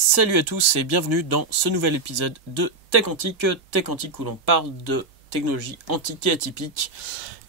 Salut à tous et bienvenue dans ce nouvel épisode de Tech Antique où l'on parle de technologie antique et atypique.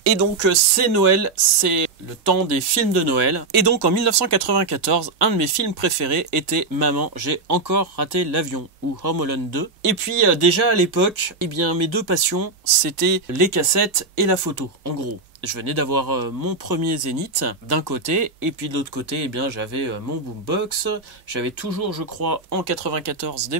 Et donc c'est Noël, c'est le temps des films de Noël. Et donc en 1994, un de mes films préférés était Maman, j'ai encore raté l'avion ou Home Alone 2. Et puis déjà à l'époque, mes deux passions c'était les cassettes et la photo, en gros. Je venais d'avoir mon premier Zénith d'un côté, et puis de l'autre côté, j'avais mon boombox. J'avais toujours, je crois, en 94 des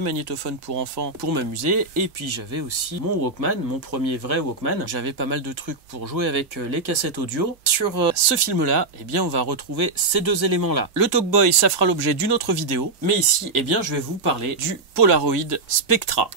magnétophones pour enfants pour m'amuser. Et puis j'avais aussi mon Walkman, mon premier vrai Walkman. J'avais pas mal de trucs pour jouer avec les cassettes audio. Sur ce film-là, on va retrouver ces deux éléments-là. Le Talkboy, ça fera l'objet d'une autre vidéo. Mais ici, je vais vous parler du Polaroid Spectra.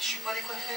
Je suis pas décoiffé.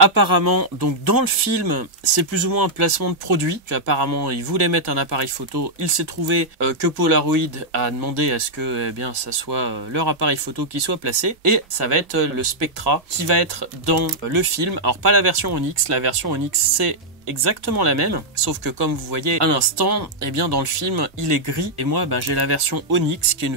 Apparemment, donc dans le film, c'est plus ou moins un placement de produit. Apparemment, ils voulaient mettre un appareil photo. Il s'est trouvé que Polaroid a demandé à ce que ça soit leur appareil photo qui soit placé. Et ça va être le Spectra qui va être dans le film. Alors pas la version Onyx. La version Onyx, c'est exactement la même, sauf que comme vous voyez à l'instant, dans le film, il est gris. Et moi, j'ai la version Onyx, qui est une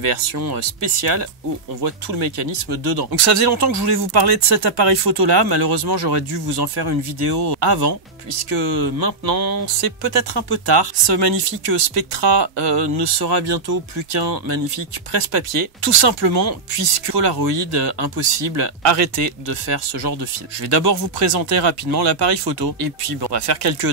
version spéciale où on voit tout le mécanisme dedans. Donc ça faisait longtemps que je voulais vous parler de cet appareil photo-là. Malheureusement, j'aurais dû vous en faire une vidéo avant, puisque maintenant, c'est peut-être un peu tard. Ce magnifique Spectra ne sera bientôt plus qu'un magnifique presse-papier. Tout simplement, puisque Polaroid, impossible, arrêtez de faire ce genre de film. Je vais d'abord vous présenter rapidement l'appareil photo, et puis on va faire quelques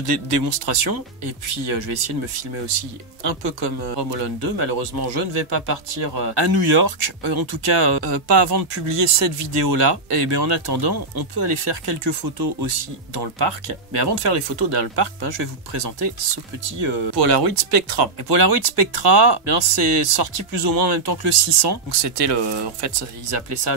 démonstrations, et puis je vais essayer de me filmer aussi un peu comme Home Alone 2. Malheureusement, je ne vais pas partir à New York, en tout cas pas avant de publier cette vidéo là. Et en attendant, on peut aller faire quelques photos aussi dans le parc. Mais avant de faire les photos dans le parc, je vais vous présenter ce petit Polaroid Spectra. Et Polaroid Spectra, c'est sorti plus ou moins en même temps que le 600. Donc c'était en fait, ils appelaient ça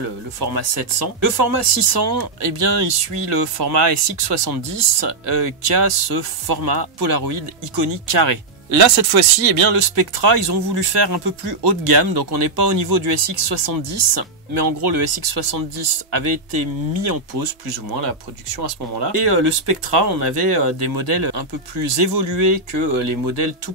le format 700. Le format 600, il suit le format SX70 qui a ce format Polaroid iconique carré. Là, cette fois-ci, le Spectra, ils ont voulu faire un peu plus haut de gamme, donc on n'est pas au niveau du SX70, mais en gros, le SX70 avait été mis en pause, plus ou moins, la production à ce moment-là. Et le Spectra, on avait des modèles un peu plus évolués que les modèles tout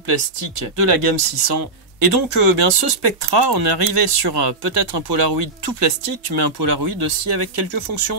plastiques de la gamme 600. Et donc, ce Spectra, on arrivait sur peut-être un Polaroid tout plastique, mais un Polaroid aussi avec quelques fonctions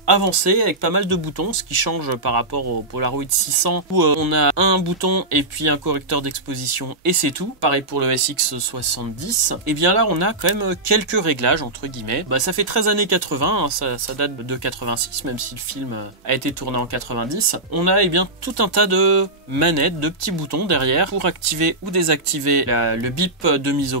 avancé avec pas mal de boutons, ce qui change par rapport au Polaroid 600 où on a un bouton et puis un correcteur d'exposition et c'est tout. Pareil pour le SX70. Et là on a quand même quelques réglages entre guillemets. Ça fait 13 années 80, ça date de 86 même si le film a été tourné en 90. On a tout un tas de manettes, de petits boutons derrière pour activer ou désactiver le bip de mise au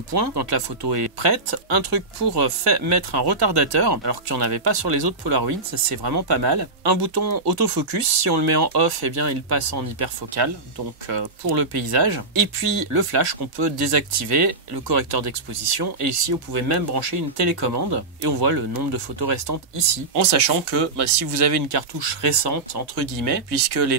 point quand la photo est prête. Un truc pour mettre un retardateur alors qu'il n'y en avait pas sur les autres Polaroid, ça c'est vraiment pas mal. Un bouton autofocus, si on le met en off, il passe en hyperfocal, donc pour le paysage. Et puis le flash qu'on peut désactiver, le correcteur d'exposition, et ici vous pouvez même brancher une télécommande, et on voit le nombre de photos restantes ici, en sachant que si vous avez une cartouche récente, entre guillemets, puisque les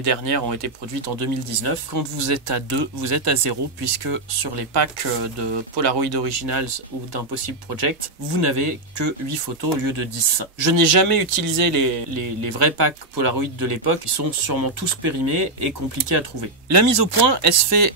dernières ont été produites en 2019, quand vous êtes à 2, vous êtes à 0, puisque sur les packs de Polaroid Originals ou d'Impossible Project, vous n'avez que 8 photos au lieu de 10. Je n'ai jamais utilisé les vrais packs Polaroid de l'époque, ils sont sûrement tous périmés et compliqués à trouver. La mise au point, elle se fait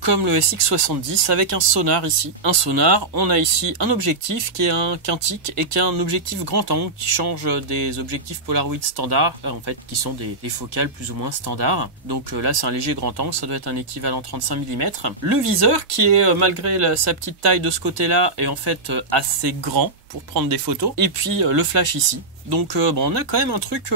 comme le SX70 avec un sonar ici. Un sonar, on a ici un objectif qui est un quintique et qui est un objectif grand angle qui change des objectifs Polaroid standard, en fait qui sont des focales plus ou moins standards. Donc là c'est un léger grand angle, ça doit être un équivalent 35 mm. Le viseur qui est malgré sa petite taille de ce côté là est en fait assez grand pour prendre des photos. Et puis le flash ici. Donc on a quand même un truc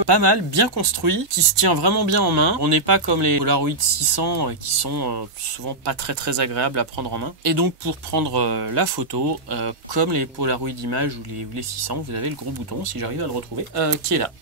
pas mal, bien construit, qui se tient vraiment bien en main. On n'est pas comme les Polaroid 600 qui sont souvent pas très agréables à prendre en main. Et donc pour prendre la photo, comme les Polaroid Images ou les 600, vous avez le gros bouton, si j'arrive à le retrouver, qui est là.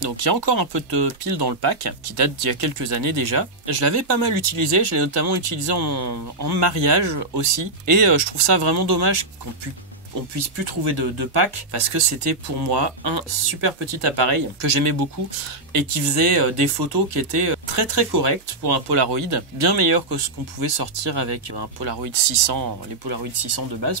Donc il y a encore un peu de pile dans le pack, qui date d'il y a quelques années déjà. Je l'avais pas mal utilisé, je l'ai notamment utilisé en mariage aussi. Et je trouve ça vraiment dommage qu'on puisse on puisse plus trouver de pack, parce que c'était pour moi un super petit appareil que j'aimais beaucoup et qui faisait des photos qui étaient très très correctes pour un Polaroid, bien meilleur que ce qu'on pouvait sortir avec un Polaroid 600, les Polaroid 600 de base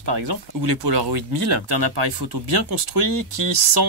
par exemple, ou les Polaroid 1000. C'est un appareil photo bien construit qui sent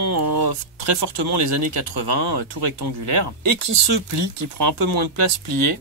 très fortement les années 80, tout rectangulaire, et qui se plie, qui prend un peu moins de place pliée.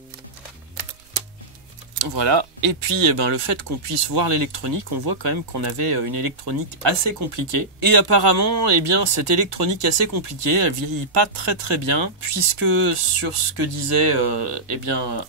Voilà, et puis le fait qu'on puisse voir l'électronique, on voit quand même qu'on avait une électronique assez compliquée. Et apparemment, cette électronique assez compliquée, elle vieillit pas très très bien, puisque sur ce que disaient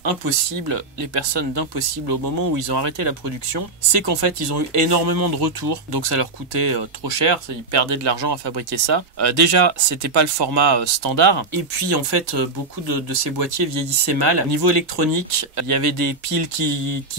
Impossible, les personnes d'Impossible au moment où ils ont arrêté la production, c'est qu'en fait ils ont eu énormément de retours, donc ça leur coûtait trop cher, ils perdaient de l'argent à fabriquer ça. Déjà, c'était pas le format standard, et puis en fait beaucoup de ces boîtiers vieillissaient mal. Au niveau électronique, il y avait des piles qui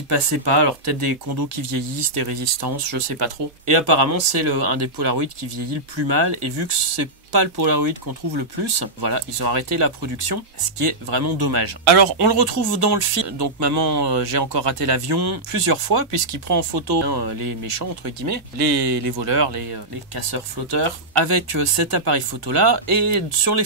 passaient pas, alors peut-être des condos qui vieillissent, des résistances, je sais pas trop. Et apparemment c'est un des Polaroid qui vieillit le plus mal, et vu que c'est pas le Polaroid qu'on trouve le plus, voilà, ils ont arrêté la production, ce qui est vraiment dommage. Alors on le retrouve dans le film, donc maman j'ai encore raté l'avion plusieurs fois, puisqu'il prend en photo les méchants entre guillemets, les voleurs, les casseurs flotteurs, avec cet appareil photo là, et sur les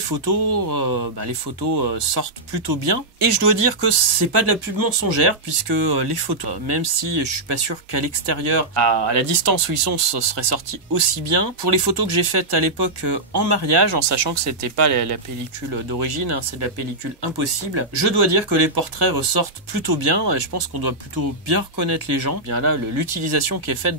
photos, les photos sortent plutôt bien, et je dois dire que c'est pas de la pub mensongère, puisque les photos, même si je suis pas sûr qu'à l'extérieur, à la distance où ils sont, ça serait sorti aussi bien. Pour les photos que j'ai faites à l'époque en mariage, en sachant que c'était pas la pellicule d'origine, c'est de la pellicule Impossible, je dois dire que les portraits ressortent plutôt bien, et je pense qu'on doit plutôt bien reconnaître les gens. Bien là, l'utilisation qui est faite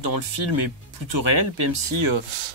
dans le film est plutôt réelle, même si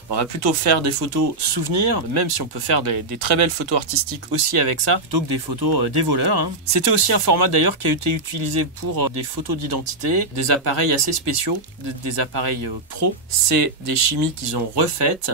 on va plutôt faire des photos souvenirs, même si on peut faire des très belles photos artistiques aussi avec ça, plutôt que des photos des voleurs. C'était aussi un format d'ailleurs qui a été utilisé pour des photos d'identité, des appareils assez spéciaux, des appareils pro. C'est des chimies qu'ils ont refaites,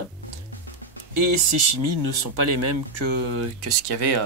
et ces chimies ne sont pas les mêmes que ce qu'il y avait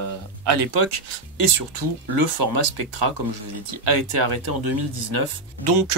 à l'époque, et surtout le format Spectra, comme je vous ai dit, a été arrêté en 2019. Donc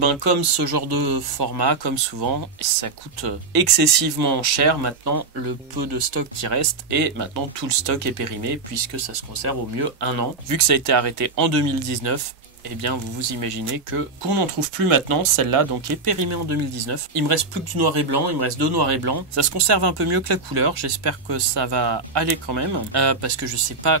comme ce genre de format, comme souvent, ça coûte excessivement cher maintenant, le peu de stock qui reste, et maintenant tout le stock est périmé puisque ça se conserve au mieux 1 an. Vu que ça a été arrêté en 2019, eh bien vous vous imaginez qu'on n'en trouve plus maintenant. Celle-là donc est périmée en 2019. Il me reste plus que du noir et blanc, il me reste 2 noirs et blancs. Ça se conserve un peu mieux que la couleur, j'espère que ça va aller quand même, parce que je sais pas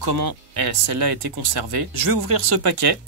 comment celle-là a été conservée. Je vais ouvrir ce paquet.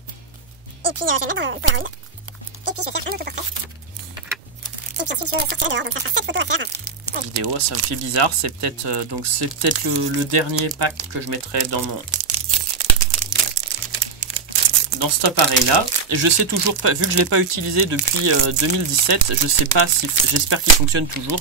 Et puis je vais le mettre dans le Polaroid. Et puis je vais faire un autoportrait. Et puis ensuite je sortirai dehors, donc ça fera 7 photos à faire. Vidéo, ça me fait bizarre, c'est peut-être le dernier pack que je mettrai dans cet appareil là. Je sais toujours pas, vu que je l'ai pas utilisé depuis 2017, je sais pas si, j'espère qu'il fonctionne toujours.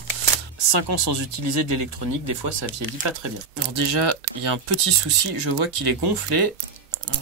5 ans sans utiliser de l'électronique, des fois ça vieillit pas très bien. Alors déjà il y a un petit souci, je vois qu'il est gonflé.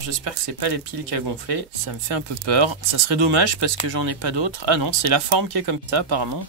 J'espère que c'est pas les piles qui a gonflé, ça me fait un peu peur. Ça serait dommage parce que j'en ai pas d'autres. Ah non, c'est la forme qui est comme ça apparemment.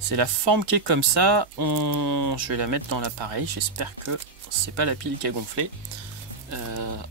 C'est la forme qui est comme ça. Je vais la mettre dans l'appareil, j'espère que c'est pas la pile qui a gonflé.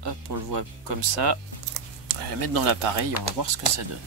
Hop, on le voit comme ça. Je vais la mettre dans l'appareil, on va voir ce que ça donne.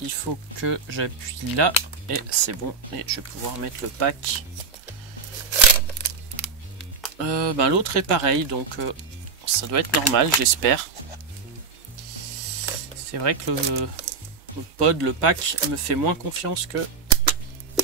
Il faut que j'appuie là, et c'est bon. Et je vais pouvoir mettre le pack. L'autre est pareil, donc ça doit être normal, j'espère. C'est vrai que le pack me fait moins confiance que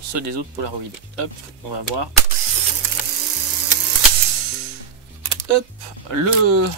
ceux des autres Polaroid. Hop, on va voir. Hop, le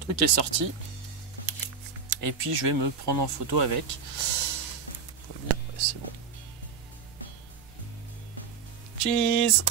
truc est sorti. Et puis je vais me prendre en photo avec. Ouais, c'est bon. Cheese!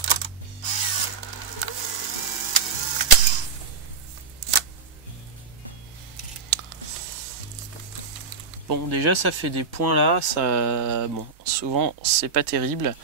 Bon, déjà ça fait des points là, ça, bon, souvent c'est pas terrible.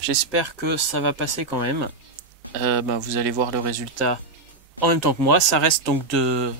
J'espère que ça va passer quand même. Vous allez voir le résultat en même temps que moi. Ça reste donc de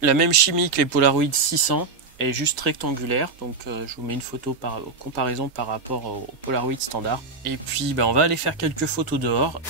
la même chimie que les Polaroid 600 et juste rectangulaire. Donc je vous mets une photo par comparaison par rapport au Polaroid standard. Et puis on va aller faire quelques photos dehors.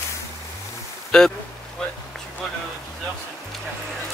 Ouais, tu vois le viseur, c'est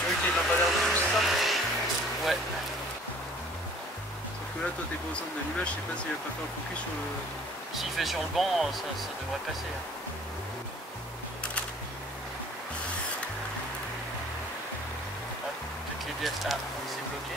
tu veux qu'il y ait de l'emballage dessus, c'est ça? Ouais. Sauf que là, toi, t'es pas au centre de l'image, je sais pas s'il va pas faire le focus sur le... S'il fait sur le banc, ça devrait passer. Peut-être l'aider à... Ah, c'est bloqué.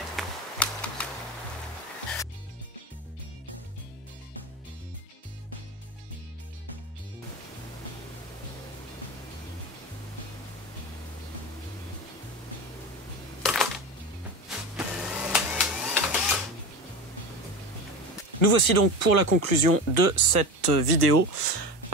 Nous voici donc pour la conclusion de cette vidéo.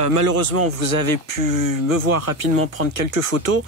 Malheureusement, vous avez pu me voir rapidement prendre quelques photos.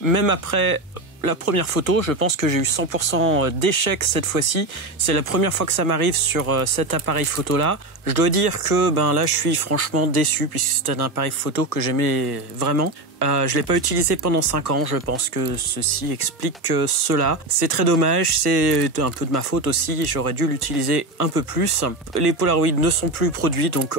Même après la première photo, je pense que j'ai eu 100% d'échecs cette fois-ci. C'est la première fois que ça m'arrive sur cet appareil photo-là. Je dois dire que là, je suis franchement déçu puisque c'est un appareil photo que j'aimais vraiment. Je ne l'ai pas utilisé pendant 5 ans, je pense que ceci explique cela. C'est très dommage, c'est un peu de ma faute aussi, j'aurais dû l'utiliser un peu plus. Les Polaroid ne sont plus produits, donc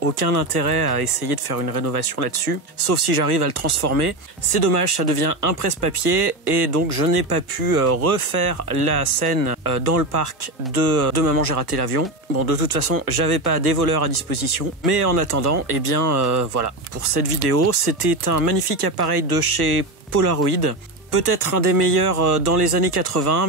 aucun intérêt à essayer de faire une rénovation là-dessus, sauf si j'arrive à le transformer. C'est dommage, ça devient un presse-papier, et donc je n'ai pas pu refaire la scène dans le parc de Maman j'ai raté l'avion. Bon, de toute façon, j'avais pas des voleurs à disposition, mais en attendant, eh bien voilà, pour cette vidéo, c'était un magnifique appareil de chez Polaroid, peut-être un des meilleurs dans les années 80.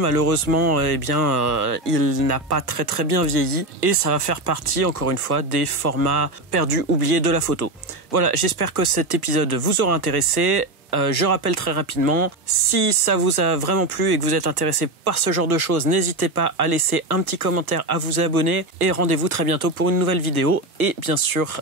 Malheureusement, il n'a pas très bien vieilli et ça va faire partie, encore une fois, des formats perdus, oubliés de la photo. Voilà, j'espère que cet épisode vous aura intéressé. Je rappelle très rapidement, si ça vous a vraiment plu et que vous êtes intéressé par ce genre de choses, n'hésitez pas à laisser un petit commentaire, à vous abonner et rendez-vous très bientôt pour une nouvelle vidéo. Et bien sûr,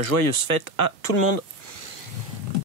joyeuses fêtes à tout le monde.